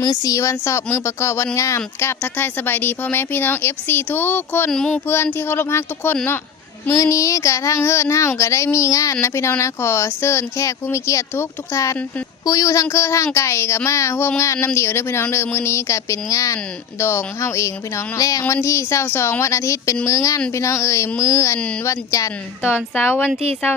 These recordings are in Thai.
มือสีวันสอบมือประกอบวันงามกราบทักทายสบายดีพ่อแม่พี่น้อง FC ทุกคนหมู่เพื่อนที่เคารพฮักทุกคนเนาะมือนี้กะทางเฮิรนเฮาก็ได้มีงานนะพี่น้องนะขอเชิญแขกผู้มีเกียรติทุกท่านผู้อยู่ทางเครือทางไก่ก็มาร่วมงานน้ำเดียวเด้อพี่น้องเด้อมือนี้ก็เป็นงานดองเฮาเองพี่น้องเนาะแรงวันที่22วันอาทิตย์เป็นมื้องานพี่น้องเอ่ยมื้ออันวันจันทร์ตอนเช้าวันที่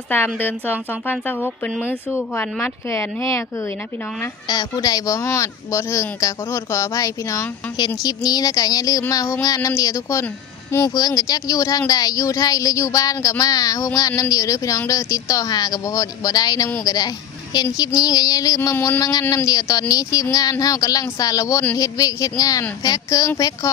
23เดือน2 2026เป็นมื้อสู้ขวัญมัดแขนแห่เคยนะพี่น้องนะผู้ใดบ่ฮอดบ่ถึงก็ขอโทษขออภัยพี่น้องเห็นคลิปนี้แล้วก็อย่าลืมมาร่วมงานน้ำเดียวทุกคนหมู่เพื่อนก็จักอยู่ทางใดอยู่ไทยหรืออยู่บ้านก็มาร่วมงานน้ำเดียวเด้อพี่น้องเด้อติดต่อหาก็บ่ได้นะหมู่ก็ได้เห็นคลิปนี้ก็อย่าลืมมางานน้ำเดียวตอนนี้ทีมงานเฮากำลังสารวนเฮ็ดเวกเฮ็ดงานแพ็คเครื่องแพ็คข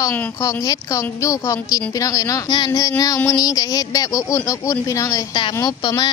องเฮ็ดของอยู่ของกินพี่น้องเอ้ยเนาะงานเฮิรนเฮามื้อนี้ก็เฮ็ดแบบอบอุ่นพี่น้องเอ้ยตามงบประมา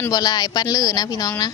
ณบ่หลายปานเลยนะพี่น้องนะ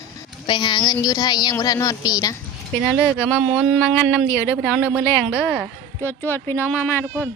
ไปหาเงินอยู่ไทยยังบ่ทันฮอดปีนะเป็นเอาเลยก็มางานน้ำเดียวเด้อพี่น้องเด้อมื้อแรงเด้อจวดพี่น้องมาทุกคน